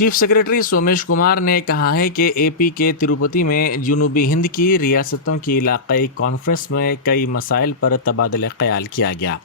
Chief secretary Somesh Kumar ने कहा है कि एपी के तिरुपति में जनूबी हिंद की रियासतों की इलाकाई कॉन्फ्रेंस में कई मसाइल पर तबादला ख्याल किया गया।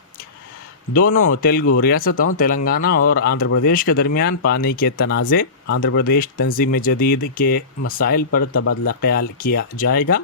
दोनों तेलुगु रियासतों तेलंगाना और आंध्र प्रदेश के दरमियान पानी के तनाज़े, आंध्र प्रदेश तंजीम जदीद के मसाइल पर तबादला ख्याल किया जाएगा।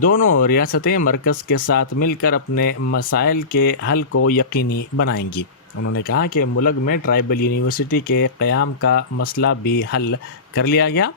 दोनों रियासतें मरकज़ के साथ मिलकर अपने मसाइल के हल को यकीनी बनाएंगी। उन्होंने कहा कि मुल्क में ट्राइबल यूनिवर्सिटी के क़याम का मसला भी हल कर लिया गया।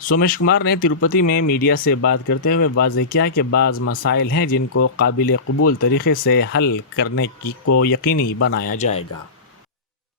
सोमेश कुमार ने तिरुपति में मीडिया से बात करते हुए वाज़ेह किया कि बाज़ मसाइल हैं जिनको काबिल कबूल तरीके से हल करने की को यकीनी बनाया जाएगा।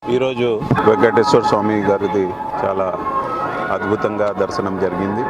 ఈరోజు వెంకటేశ్వర స్వామి గారిది చాలా అద్భుతంగా దర్శనం జరిగింది.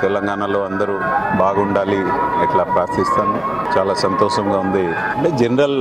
తెలంగాణలో అందరూ బాగుండాలి ఇట్లా ప్రార్థిస్తాను. చాలా సంతోషంగా ఉంది. అంటే జనరల్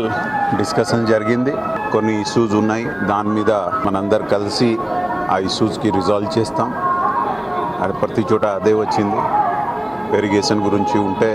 డిస్కషన్ జరిగింది. కొన్ని ఇష్యూస్ ఉన్నాయి, దాని మీద మనందరు కలిసి ఆ ఇష్యూస్కి రిజాల్వ్ చేస్తాం. అది ప్రతి చోట అదే వచ్చింది. ఇరిగేషన్ గురించి ఉంటే,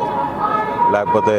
లేకపోతే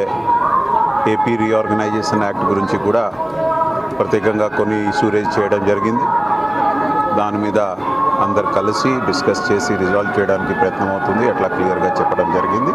ఏపీ రీఆర్గనైజేషన్ యాక్ట్ గురించి కూడా ప్రత్యేకంగా కొన్ని ఇష్యూ రేజ్ చేయడం జరిగింది. దాని మీద అందరు కలిసి డిస్కస్ చేసి రిజాల్వ్ చేయడానికి ప్రయత్నం అవుతుంది. అట్లా క్లియర్గా చెప్పడం జరిగింది.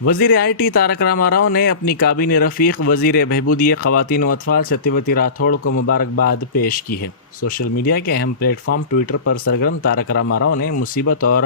वज़ीर IT तारक रामा राव ने अपनी काबीना रफ़ीक वज़ीर बहबूदी ख़वातीन व अतफ़ाल सत्यवती राठौड़ को मुबारकबाद पेश की है। सोशल मीडिया के अहम प्लेटफॉर्म ट्विटर पर सरगर्म तारक रामा राव ने मुसीबत और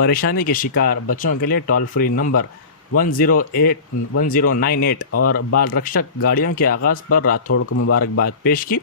परेशानी के शिकार बच्चों के लिए टोल फ्री नंबर 1098 और बाल रक्षक गाड़ियों के आगाज़ पर राठौड़ को मुबारकबाद पेश की।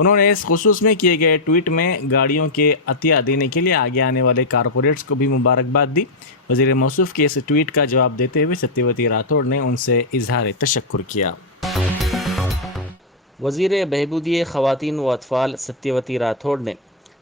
उन्होंने इस खुसूस में किए गए ट्वीट में गाड़ियों के अतिया देने के लिए आगे आने वाले कारपोरेट्स को भी मुबारकबाद दी। वज़ीर मौसूफ़ के इस ट्वीट का जवाब देते हुए सत्यवती राठौड़ ने उनसे इजहार तशक्कुर किया। वज़ीर बहबूदी ख़वातीन व अतफ़ाल सत्यवती राठौड़ ने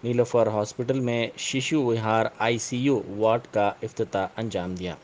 नीलोफर हॉस्पिटल में शिशु विहार ICU वार्ड का इफ्तिताह अंजाम दिया।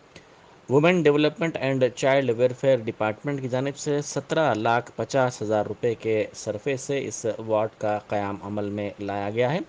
Women development and child welfare department की जानिब से 17,50,000 रुपये के सरफे से इस वार्ड का क़याम अमल में लाया गया है।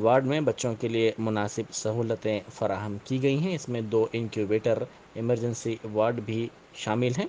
वार्ड में बच्चों के लिए मुनासिब सहूलतें फ़राहम की गई हैं। इसमें 2 इंक्यूबेटर इमरजेंसी वार्ड भी शामिल हैं।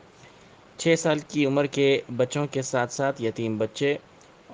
6 साल की उम्र के बच्चों के साथ साथ यतीम बच्चे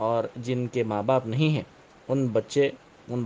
और जिनके माँ बाप नहीं हैं उन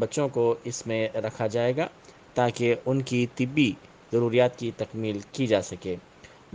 बच्चों को इसमें रखा जाएगा ताकि उनकी तिब्बी ज़रूरियात की तकमील की जा सके।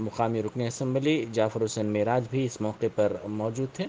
मुकामी रुकन असम्बली जाफ़र हुसैन मेराज भी इस मौके पर मौजूद थे।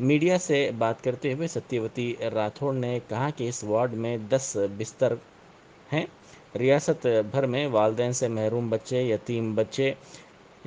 मीडिया से बात करते हुए सत्यवती राठौड़ ने कहा कि इस वार्ड में 10 बिस्तर हैं। रियासत भर में वालिदैन से महरूम बच्चे, यतीम बच्चे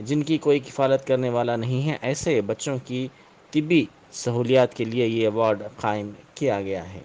जिनकी कोई किफ़ालत करने वाला नहीं है, ऐसे बच्चों की तिब्बी सहूलियात के लिए ये वार्ड कायम किया गया है।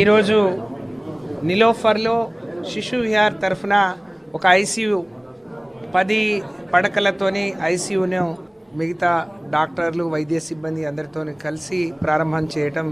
ఈరోజు నిలోఫర్లో శిశు విహార్ తరఫున ఒక ICU 10 పడకలతోని ICUను మిగతా డాక్టర్లు, వైద్య సిబ్బంది అందరితో కలిసి ప్రారంభం చేయటం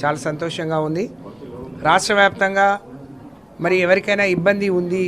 చాలా సంతోషంగా ఉంది. రాష్ట్ర వ్యాప్తంగా మరి ఎవరికైనా ఇబ్బంది ఉంది,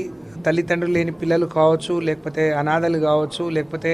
తల్లిదండ్రులు లేని పిల్లలు కావచ్చు, లేకపోతే అనాథలు కావచ్చు, లేకపోతే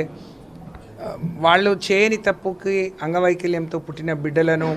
వాళ్ళు చేయని తప్పుకి అంగవైకల్యంతో పుట్టిన బిడ్డలను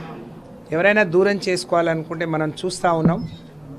ఎవరైనా దూరం చేసుకోవాలనుకుంటే మనం చూస్తూ ఉన్నాం.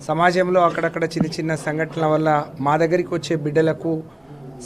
సమాజంలో అక్కడక్కడ చిన్న చిన్న సంఘటనల వల్ల మా దగ్గరికి వచ్చే బిడ్డలకు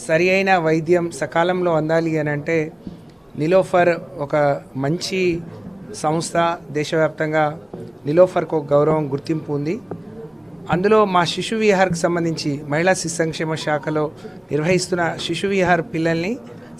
సరి అయిన వైద్యం సకాలంలో అందాలి అని అంటే నిలోఫర్ ఒక మంచి సంస్థ. దేశవ్యాప్తంగా నిలోఫర్కు ఒక గౌరవం, గుర్తింపు ఉంది. అందులో మా శిశు విహార్కి సంబంధించి మహిళా శిశు సంక్షేమ శాఖలో నిర్వహిస్తున్న శిశు విహార్ పిల్లల్ని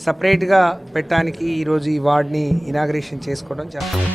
సపరేట్గా పెట్టడానికి ఈరోజు ఈ వార్డ్ని ఇనాగ్రేషన్ చేసుకోవడం జరిగింది.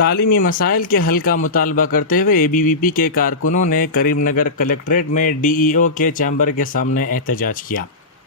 तालीमी मसाइल के हल का मुतालबा करते हुए ABVP के कारकुनों ने करीमनगर कलेक्ट्रेट में DEO के चैम्बर के सामने एहतजाज किया।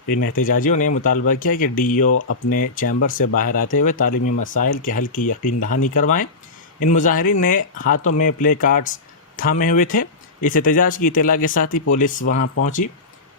इन एहतजाजियों ने मुतालबा किया कि DEO अपने चैम्बर से बाहर आते हुए तालीमी मसाइल के हल की यकीन दहानी करवाएं। इन मुजाहिरीन ने हाथों में प्ले कार्ड्स थामे हुए थे। इस एहतजाज की इत्तला के साथ ही पुलिस वहां पहुंची।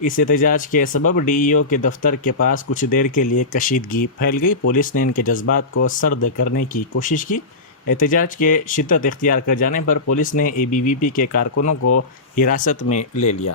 इस एहतजाज के सबब DEO के दफ्तर के पास कुछ देर के लिए कशीदगी फैल गई। पुलिस ने इनके जज्बात को सर्द करने की कोशिश की। एहतजाज के शिद्दत इख्तियार कर जाने पर पुलिस ने ABVP के कारकुनों को हिरासत में ले लिया।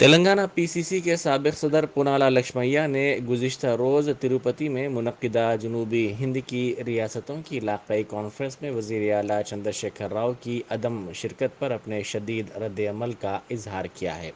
तेलंगाना PCC के साबिक सदर पुनाला लक्ष्मैया ने गुज़िश्ता रोज़ तिरुपति में मुनक्किदा जनूबी हिंद की रियासतों की इलाक़ाई कॉन्फ्रेंस में वज़ीर आला चंद्रशेखर राव की अदम शिरकत पर अपने शदीद रद्द अमल का इजहार किया है।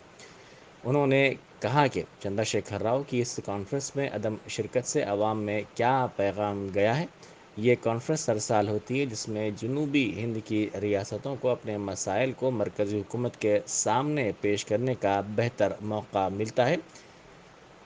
उन्होंने कहा कि चंद्रशेखर राव की इस कॉन्फ्रेंस में अदम शिरकत से अवाम में क्या पैगाम गया है, یہ کانفرنس ہر سال ہوتی ہے جس میں جنوبی ہند کی ریاستوں کو اپنے مسائل کو مرکزی حکومت کے سامنے پیش کرنے کا بہتر موقع ملتا ہے۔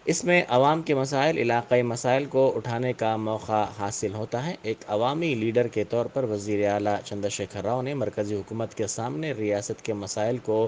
اس میں عوام کے مسائل، علاقائی مسائل کو اٹھانے کا موقع حاصل ہوتا ہے۔ ایک عوامی لیڈر کے طور پر وزیر اعلیٰ چندر شیکھر راؤ نے مرکزی حکومت کے سامنے ریاست کے مسائل کو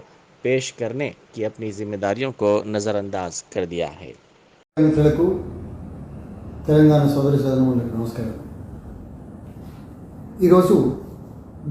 پیش کرنے کی اپنی ذمہ داریوں کو نظر انداز کر دیا ہے۔ మిత్రులకు తెలంగాణ సోదరి సోదరులకు నమస్కారం. ఈరోజు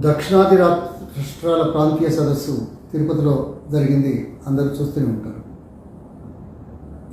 దక్షిణాది రాష్ట్రాల ప్రాంతీయ సదస్సు తిరుపతిలో జరిగింది, అందరూ చూస్తూనే ఉంటారు.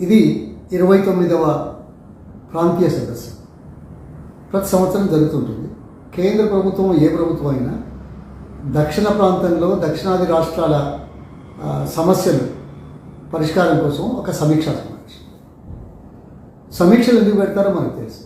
ఇది 29వ ప్రాంతీయ సదస్సు. ప్రతి సంవత్సరం జరుగుతుంటుంది. కేంద్ర ప్రభుత్వం ఏ ప్రభుత్వం అయినా దక్షిణ ప్రాంతంలో దక్షిణాది రాష్ట్రాల సమస్యలు పరిష్కారం కోసం ఒక సమీక్షా సమావేశం. సమీక్షలు ఎందుకు పెడతారో మనకు తెలుసు.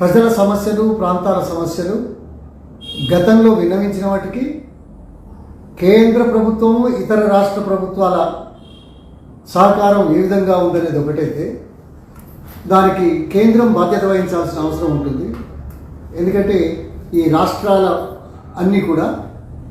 ప్రజల సమస్యలు, ప్రాంతాల సమస్యలు గతంలో విన్నవించిన వాటికి కేంద్ర ప్రభుత్వం ఇతర రాష్ట్ర ప్రభుత్వాల సహకారం ఏ విధంగా ఉందనేది ఒకటైతే, దానికి కేంద్రం బాధ్యత వహించాల్సిన అవసరం ఉంటుంది. ఎందుకంటే ఈ రాష్ట్రాల అన్నీ కూడా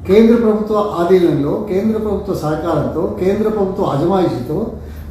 కేంద్ర ప్రభుత్వ ఆధీనంలో, కేంద్ర ప్రభుత్వ సహకారంతో, కేంద్ర ప్రభుత్వ అజమాయిషితో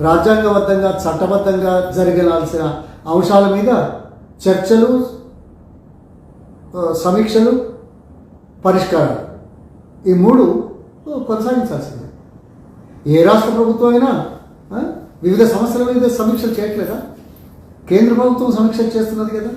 రాజ్యాంగబద్ధంగా, చట్టబద్ధంగా జరగాల్సిన అంశాల మీద చర్చలు, సమీక్షలు, పరిష్కారాలు, ఈ మూడు కొనసాగించాల్సిందే. ఏ రాష్ట్ర ప్రభుత్వం అయినా వివిధ సమస్యల మీద సమీక్షలు చేయట్లేదా? కేంద్ర ప్రభుత్వం సమీక్షలు చేస్తున్నది కదా.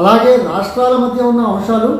అలాగే రాష్ట్రాల మధ్య ఉన్న అంశాలు,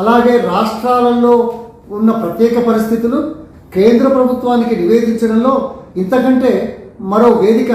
అలాగే రాష్ట్రాలలో ఉన్న ప్రత్యేక పరిస్థితులు కేంద్ర ప్రభుత్వానికి నివేదించడంలో ఇంతకంటే మరో వేదిక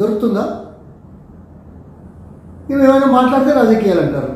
దొరుకుతుందా? ఇవి ఏమైనా మాట్లాడితే రాజకీయాలు అంటారు.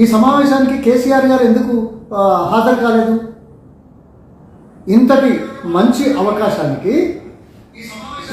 ఈ సమావేశానికి కేసీఆర్ గారు ఎందుకు హాజరు కాలేదు? ఇంతటి మంచి అవకాశానికి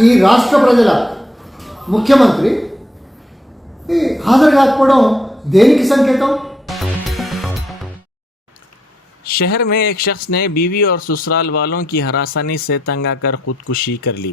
ఈ రాష్ట్ర ప్రజల ముఖ్యమంత్రి హాజరు కాకపోవడం దేనికి సంకేతం? शहर में एक शख्स ने बीवी और ससुराल वालों की हरासानी से तंग आकर खुदकुशी कर ली।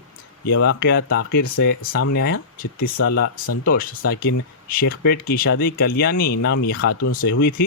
यह वाक़या ताक़ीर से सामने आया। 36 साल संतोष साकिन शेखपेट की शादी कल्याणी नामी खातून से हुई थी।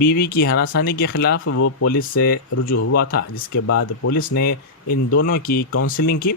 बीवी की हरासानी के ख़िलाफ़ वो पुलिस से रुजू हुआ था, जिसके बाद पुलिस ने इन दोनों की काउंसलिंग की।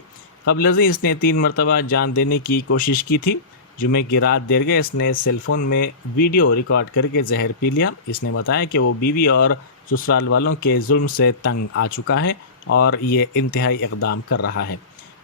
क़ब्ल इसने 3 मरतबा जान देने की कोशिश की थी। जुमे की रात देर गए इसने सेलफोन में वीडियो रिकॉर्ड करके जहर पी लिया। इसने बताया कि वो बीवी और ससुराल वालों के जुल्म से तंग आ चुका है और ये इंतहाई इक़दाम कर रहा है।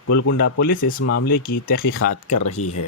गोलकुंडा पुलिस इस मामले की तहकीक़ात कर रही है।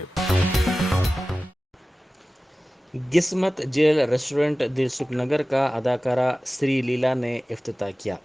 किस्मत जेल रेस्टोरेंट दिलसुख नगर का अदाकारा श्री लीला ने इफ्तिताह किया।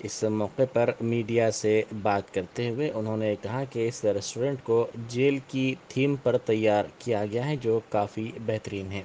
इस मौके पर मीडिया से बात करते हुए उन्होंने कहा कि इस रेस्टोरेंट को जेल की थीम पर तैयार किया गया है, जो काफ़ी बेहतरीन है।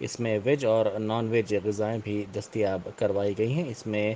इसमें वेज और नॉन वेज ग़िज़ाएँ भी दस्तयाब करवाई गई हैं। इसमें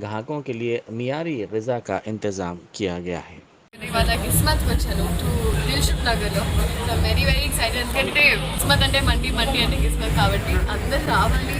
ग्राहकों के लिए मियारी ग़िज़ा का इंतज़ाम किया गया है। ఇవాళ కిస్మత్ వచ్చాను టు దిల్షుక్ నగర్లో. So very excited. ఎందుకంటే కిస్మత్ అంటే మండి అంటే కిస్మత్ కాబట్టి అందరు రావాలి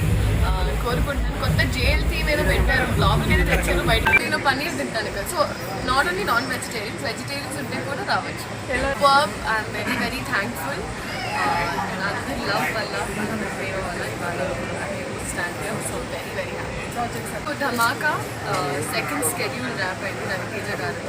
కోరుకుంటున్నాను. కొత్త జైల్ థీమ్ ఏదో పెట్టారు, లోపలికి అయితే తెచ్చారు, బయట నేను పన్నీర్ తింటాను కదా. So not only non vegetarians ఉంటే కూడా రావచ్చు. పర్బ్ ఐఎమ్ వెరీ థ్యాంక్ఫుల్. అందరి లవ్ వల్ల సేవ వల్ల ఇవాళ స్టాండ్ సో వెరీ హ్యాపీ. ధమాకా సెకండ్ స్కెడ్యూల్ ర్యాప్ అయింది రవితేజ గారు.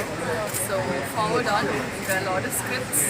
సో ఫార్వర్డ్ ఆన్ ఇంకా లాట్ ఆఫ్ స్క్రిప్ట్స్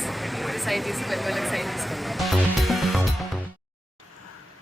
డిసైడ్ చేసి వెళ్ళి సైన్ చేసుకున్నాం.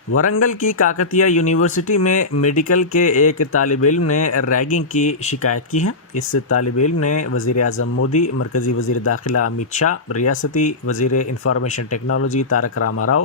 वरंगल की काकतिया यूनिवर्सिटी में मेडिकल के एक तालिब इल्म ने रैगिंग की शिकायत की है। इस तालिब इल्म ने वज़ीर आज़म मोदी, मरकज़ी वज़ीर दाखिला अमित शाह, रियासती वज़ीर information technology Tarak Rama Rao,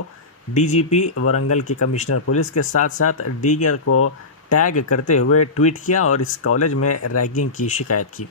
DGP Warangal के कमिश्नर पुलिस के साथ साथ दीगर को टैग करते हुए ट्वीट किया और इस कॉलेज में रैगिंग की शिकायत की।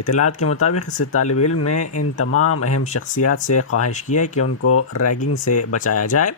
इतलात के मुताबिक इस तालिब इल्म ने इन तमाम अहम शख्सियात से ख्वाहिश की है कि उनको रैगिंग से बचाया जाए।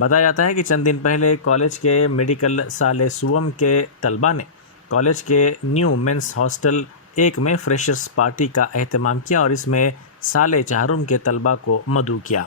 बताया जाता है कि चंद दिन पहले कॉलेज के मेडिकल साले सुवम के तलबा ने कॉलेज के न्यू मेंस हॉस्टल 1 में फ्रेशर्स पार्टी का एहतमाम किया और इसमें साले चाहरुम के तलबा को मदऊ किया।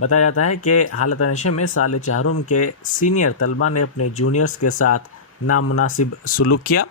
बताया जाता है कि हालत नशे में साले चाहरुम के सीनियर तलबा ने अपने जूनियर्स के साथ नामुनासिब सलूक किया।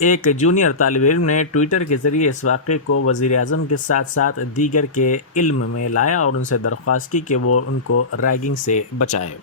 एक जूनियर तालिब इल्म ने ट्विटर के ज़रिए इस वाक़े को वज़ीर आज़म के साथ साथ दीगर के इल्म में लाया और उनसे दरख्वास्त की कि वो उनको रैगिंग से बचाए।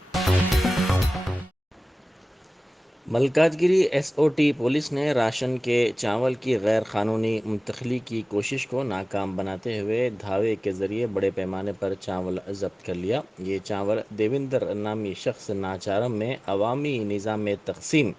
मलकाजगिरी एसओटी पुलिस ने राशन के चावल की गैर कानूनी मुंतकली की कोशिश को नाकाम बनाते हुए धावे के ज़रिए बड़े पैमाने पर चावल जब्त कर लिया। ये चावल देविंदर नामी शख्स नाचारम में अवामी निज़ाम तकसीम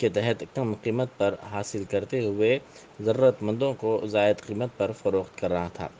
के तहत कम कीमत पर हासिल करते हुए ज़रूरतमंदों को ज़ायद कीमत पर फ़रोख्त कर रहा था।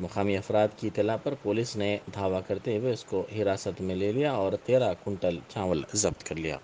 मुकामी अफराद की इत्तला पर पुलिस ने धावा करते हुए उसको हिरासत में ले लिया और 13 कुंटल चावल जब्त कर लिया।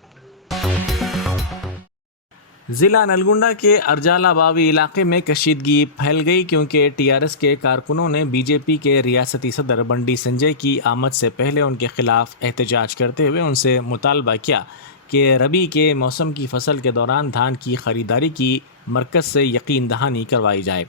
ज़िला नलगुंडा के अर्जाला बावी इलाके में कशीदगी फैल गई क्योंकि टीआरएस के कारकुनों ने बीजेपी के रियासती सदर बंडी संजय की आमद से पहले उनके खिलाफ एहतजाज करते हुए उनसे मुतालबा किया कि रबी के मौसम की फसल के दौरान धान की ख़रीदारी की मरकज़ से यकीन दहानी करवाई जाए।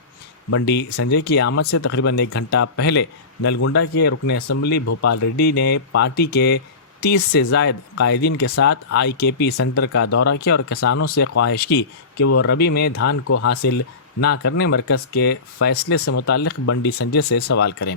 बंडी संजय की आमद से तकरीबन 1 घंटा पहले नलगुंडा के रुकन असम्बली भोपाल रेड्डी ने पार्टी के 30 से ज़ायद कायदीन के साथ IKP सेंटर का दौरा किया और किसानों से ख्वाहिश की कि वो रबी में धान को हासिल ना करने मरकज़ के फ़ैसले से मुताल्लिक़ बंडी संजय से सवाल करें।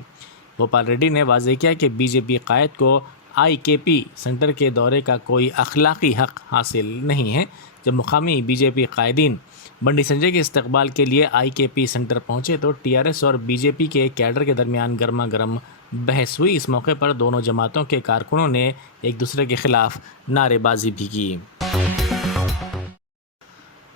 भोपाल रेड्डी ने वाज़ेह किया कि बीजेपी कायद को IKP सेंटर के दौरे का कोई अखलाक़ी हक़ हासिल नहीं है। जब मुकामी बीजेपी कायदीन बंडी संजय के इस्तकबाल के लिए IKP सेंटर पहुंचे तो टीआरएस और बीजेपी के कैडर के दरमियान गर्मा गर्म बहस हुई। इस मौके पर दोनों जमातों के कारकुनों ने एक दूसरे के खिलाफ नारेबाजी भी की।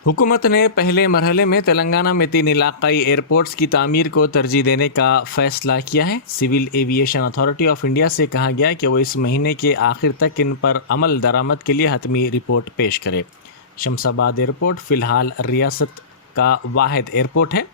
हुकूमत ने पहले मरहले में तेलंगाना में 3 इलाकाई एयरपोर्ट्स की तामीर को तरजीह देने का फ़ैसला किया है। Civil aviation authority of India से कहा गया है कि वो इस महीने के आखिर तक इन पर अमल दरामद के लिए हतमी रिपोर्ट पेश करे। शमशाबाद एयरपोर्ट फ़िलहाल रियासत का वाहिद एयरपोर्ट है।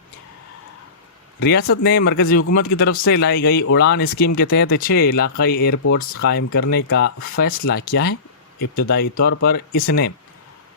रियासत ने मरकज़ी हुकूमत की तरफ से लाई गई उड़ान स्कीम के तहत 6 इलाकाई एयरपोर्ट्स कायम करने का फ़ैसला किया है। इब्तदाई तौर पर इसने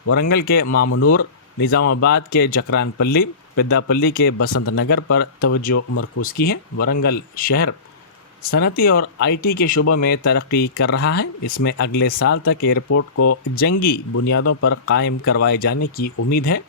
वरंगल के मामनूर, निज़ामाबाद के जकरानपल्ली, पेद्दापल्ली के बसंत नगर पर तवज्जो मरकूज़ की है। वरंगल शहर सनती और IT के शोबों में तरक्की कर रहा है। इसमें अगले साल तक एयरपोर्ट को जंगी बुनियादों पर कायम करवाए जाने की उम्मीद है।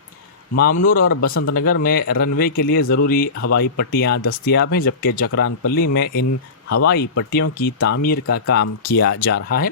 मामनूर और बसंत नगर में रनवे के लिए ज़रूरी हवाई पट्टियाँ दस्तियाब हैं, जबकि जकरानपल्ली में इन हवाई पट्टियों की तामीर का काम किया जा रहा है।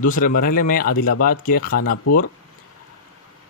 दूसरे मरहले में आदिलाबाद के खानापुर,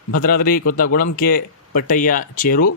भद्राद्री कोत्तागुड़म के पट्टैया चेरू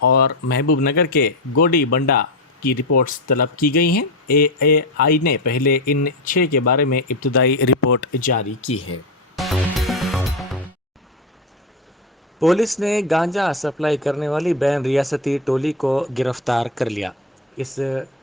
और महबूब नगर के गोडी बंडा की रिपोर्ट्स तलब की गई हैं। AAI ने पहले इन 6 के बारे में इब्तदाई रिपोर्ट जारी की है। पुलिस ने गांजा सप्लाई करने वाली बैन रियासती टोली को गिरफ्तार कर लिया। इस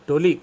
टोली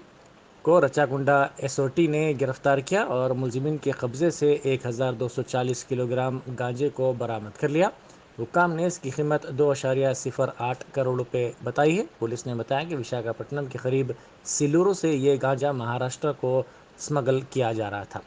को रचाकुंडा SOT ने गिरफ्तार किया और मुलजिमिन के कब्ज़े से 1240 किलोग्राम गांजे को बरामद कर लिया। हुक्काम ने इसकी कीमत 2.08 करोड़ रुपए बताई है। पुलिस ने बताया कि विशाखापट्टनम के करीब सिल्लूरू से ये गांजा महाराष्ट्र को स्मगल किया जा रहा था।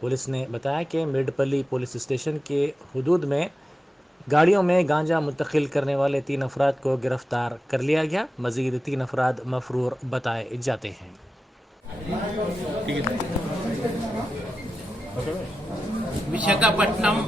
पुलिस ने बताया कि मेडपल्ली पुलिस स्टेशन के हुदूद में गाड़ियों में गांजा मुंतकिल करने वाले 3 अफराद को गिरफ्तार कर लिया गया। मज़ीद 3 अफराद मफरूर बताए जाते हैं। विशाखापट्टनम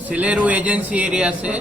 सिलेरू एजेंसी एरिया से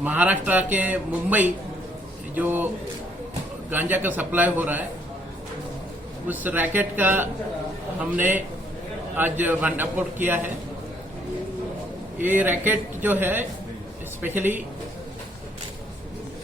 महाराष्ट्र के मुंबई जो गांजा का सप्लाई हो रहा है, उस रैकेट का हमने आज भंडाफोड़ किया है। ये रैकेट जो है स्पेशली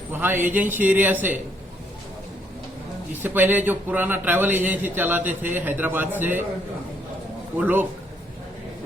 वहाँ एजेंसी एरिया से, इससे पहले जो पुराना ट्रैवल एजेंसी चलाते थे हैदराबाद से वो लोग,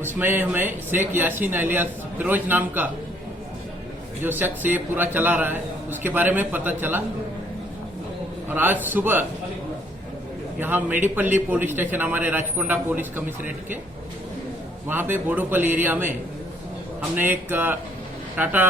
उसमें हमें शेख यासीन अलियास फिरोज नाम का जो शख्स ये पूरा चला रहा है उसके बारे में पता चला। और आज सुबह यहाँ मेडीपल्ली पुलिस स्टेशन, हमारे राचकोंडा पुलिस कमिश्नरेट के वहाँ पे बोडोपल एरिया में हमने एक टाटा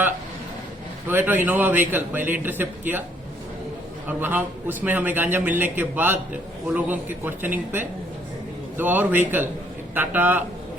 टोयोटा इनोवा व्हीकल पहले इंटरसेप्ट किया और वहाँ उसमें हमें गांजा मिलने के बाद वो लोगों के क्वेश्चनिंग पे 2 और vehicle, Tata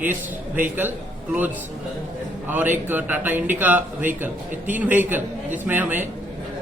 S vehicle close और एक टाटा इंडिका व्हीकल, ये 3 व्हीकल जिसमें हमें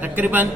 तकरीबन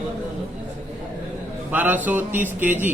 1230 kg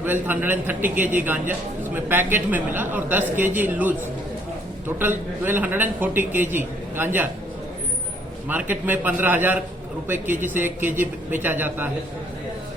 1230 kg गांजा इसमें पैकेट में मिला और 10 kg लूज, टोटल 1240 kg गांजा मार्केट में 15,000 रुपए केजी से 1 केजी बेचा जाता है।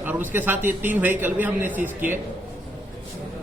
और उसके साथ ये 3 व्हीकल भी हमने सीज किए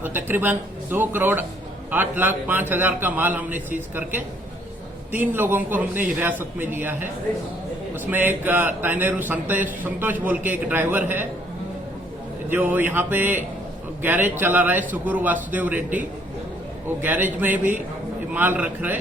और तकरीबन 2,08,05,000 का माल हमने सीज करके 3 लोगों को हमने हिरासत में लिया है। उसमें एक ताइनेरू संतोष बोल के एक ड्राइवर है जो यहाँ पे गैरेज चला रहा है, सुगुरु वासुदेव रेड्डी। वो गैरेज में भी माल रख रहे,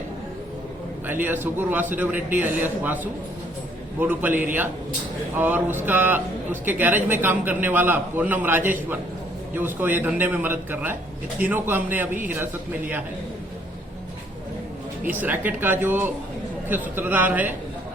alias Suguru Vasudev Reddy alias Vasu, Boduppal area. और उसके गैरेज में काम करने वाला पूर्णम राजेश्वर जो उसको ये धंधे में मदद कर रहा है। ये तीनों को हमने अभी हिरासत में लिया है। इस रैकेट का जो मुख्य सूत्रधार है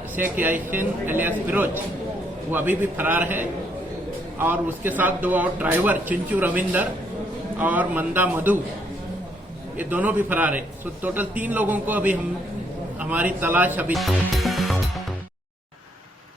शेख यासीन अलियास फिरोज, वो अभी भी फरार है। और उसके साथ 2 और ड्राइवर चिंचू रविंदर और मंदा मधु, ये दोनों भी फरार है। तो टोटल 3 लोगों को अभी हमारी तलाश अभी।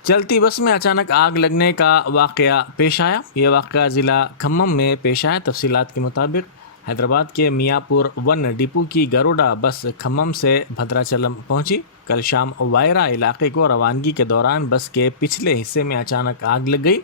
चलती बस में अचानक आग लगने का वाकया पेश आया। ये वाकया ज़िला खम्मम में पेश आया। तफसीलात के मुताबिक हैदराबाद के मियाँपुर वन डिपो की गरुड़ा बस खम्मम से भद्राचलम पहुंची। कल शाम वायरा इलाके को रवानगी के दौरान बस के पिछले हिस्से में अचानक आग लग गई।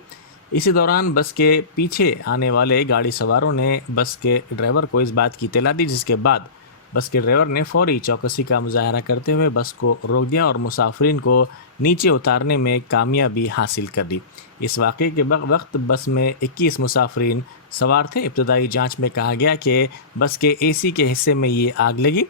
इसी दौरान बस के पीछे आने वाले गाड़ी सवारों ने बस के ड्राइवर को इस बात की इत्तला दी, जिसके बाद बस के ड्राइवर ने फौरी चौकसी का मुजाहरा करते हुए बस को रोक दिया और मुसाफिरीन को नीचे उतारने में कामयाबी हासिल कर दी। इस वाक़े के वक्त बस में 21 मुसाफिरीन सवार थे। इब्तदाई जांच में कहा गया कि बस के एसी के हिस्से में ये आग लगी,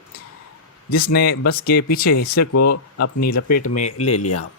जिसने बस के पीछे हिस्से को अपनी लपेट में ले लिया।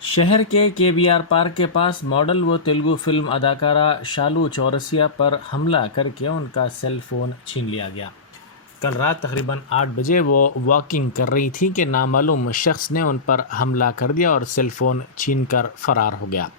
शहर के KBR पार्क के पास मॉडल व तेलुगु फिल्म अदाकारा शालू चौरसिया पर हमला करके उनका सेल फ़ोन छीन लिया गया। कल रात तकरीबन 8 बजे वो वॉकिंग कर रही थी कि नामालूम शख्स ने उन पर हमला कर दिया और सेल फ़ोन छीन कर फ़रार हो गया।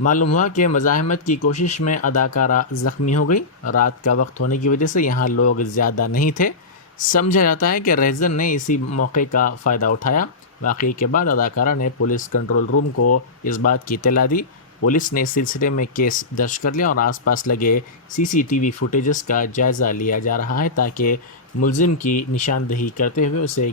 मालूम हुआ कि मज़ाहमत की कोशिश में अदाकारा ज़ख्मी हो गई। रात का वक्त होने की वजह से यहाँ लोग ज़्यादा नहीं थे। समझा जाता है कि रहज़न ने इसी मौके का फ़ायदा उठाया। वाक़ई के बाद अदाकारा ने पुलिस कंट्रोल रूम को इस बात की इत्तला दी। पुलिस ने इस सिलसिले में केस दर्ज कर लिया और आसपास लगे CCTV फुटेजेस का जायज़ा लिया जा रहा है ताकि मुलजिम की निशानदही करते हुए उसे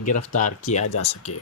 गिरफ्तार किया जा सके।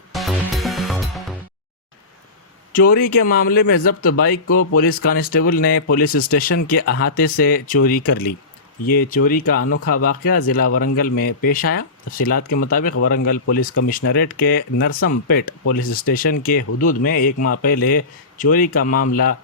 चोरी के मामले में ज़ब्त बाइक को पुलिस कांस्टेबल ने पुलिस स्टेशन के अहाते से चोरी कर ली। ये चोरी का अनोखा वाक़या ज़िला वरंगल में पेश आया। तफसीलात के मुताबिक वरंगल पुलिस कमिश्नरेट के नरसमपेट पुलिस स्टेशन के हुदूद में 1 माह पहले चोरी का मामला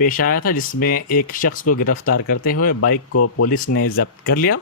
पेश आया था, जिसमें एक शख्स को गिरफ्तार करते हुए बाइक को पुलिस ने ज़ब्त कर लिया।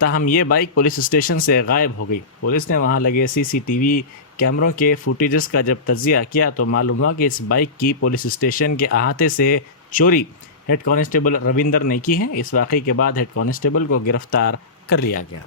ताहम ये बाइक पुलिस स्टेशन से गायब हो गई। पुलिस ने वहाँ लगे CCTV कैमरों के फुटेजेस का जब तज्जिया किया तो मालूम हुआ कि इस बाइक की पुलिस स्टेशन के अहाते से चोरी हेड कांस्टेबल रविंदर ने की है। इस वाक़े के बाद हेड कांस्टेबल को गिरफ्तार कर लिया गया।